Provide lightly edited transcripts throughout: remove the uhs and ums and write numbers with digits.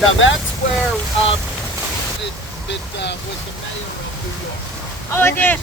Now that's where it was the mayor of New York. Oh, it is.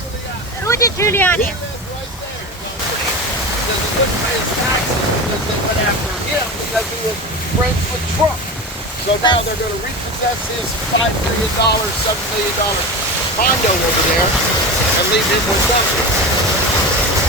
Rudy Giuliani. He lived right there. Because he couldn't pay his taxes because they went after him because he was friends with Trump. So now they're going to repossess his $5 million, $7 million condo over there and leave him with nothing.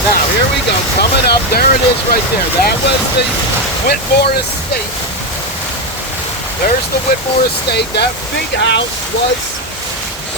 Now, here we go. Coming up. There it is right there. That was the Whitmore Estate. There's the Whitmore Estate. That big house was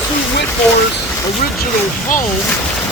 Sue Whitmore's original home.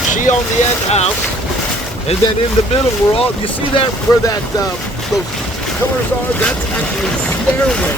She owned the end house. And then in the middle, you see that where that those pillars are? That's actually a stairway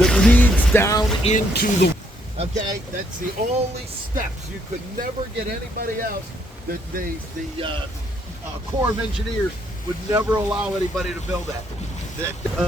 that leads down into the... Okay, that's the only steps. You could never get anybody else. The Corps of Engineers would never allow anybody to build that.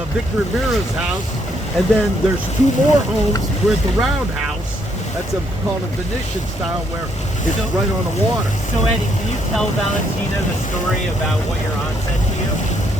Victor Mira's house, and then there's two more homes. We're at the Roundhouse. That's called a Venetian style, where it's right on the water. So Eddie, can you tell Valentina the story about what your aunt said to you?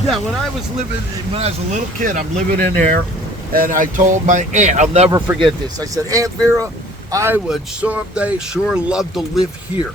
Yeah, when I was a little kid, I'm living in there, and I told my aunt, I'll never forget this. I said, Aunt Vera, I would someday sure love to live here.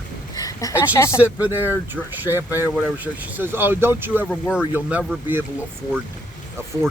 And she's sipping there, champagne or whatever. She says, "Oh, don't you ever worry. You'll never be able to afford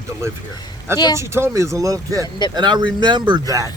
to live here." That's what she told me as a little kid, and I remembered that.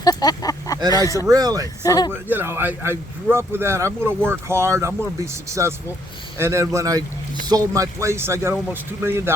And I said, "Really?" So you know, I grew up with that. I'm going to work hard. I'm going to be successful. And then when I sold my place, I got almost $2 million,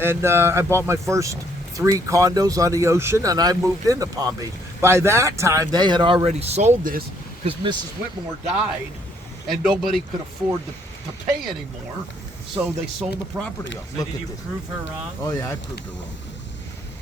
and I bought my first 3 condos on the ocean, and I moved into Palm Beach. By that time, they had already sold this because Mrs. Whitmore died. And nobody could afford to pay anymore, so they sold the property off. So did you prove her wrong? Oh yeah, I proved her wrong.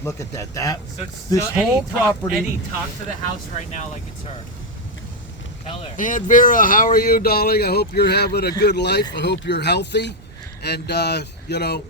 Look at that. So whole property. Eddie, talk to the house right now like it's her. Tell her. Aunt Vera, how are you, darling? I hope you're having a good life. I hope you're healthy, and you know,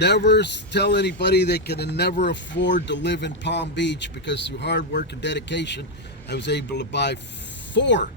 never tell anybody they can never afford to live in Palm Beach, because through hard work and dedication, I was able to buy 4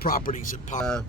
properties in Palm.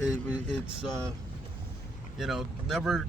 It's you know, never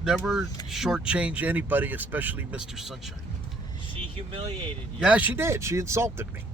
shortchange anybody, especially Mr. Sunshine. She humiliated you. Yeah, she did. She insulted me.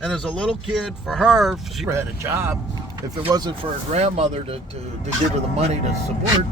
And as a little kid, for her, she never had a job. If it wasn't for her grandmother to give her the money to support,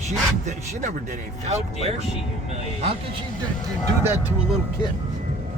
she never did anything. How dare she humiliate you? How can she do that to a little kid?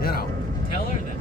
You know. Tell her that.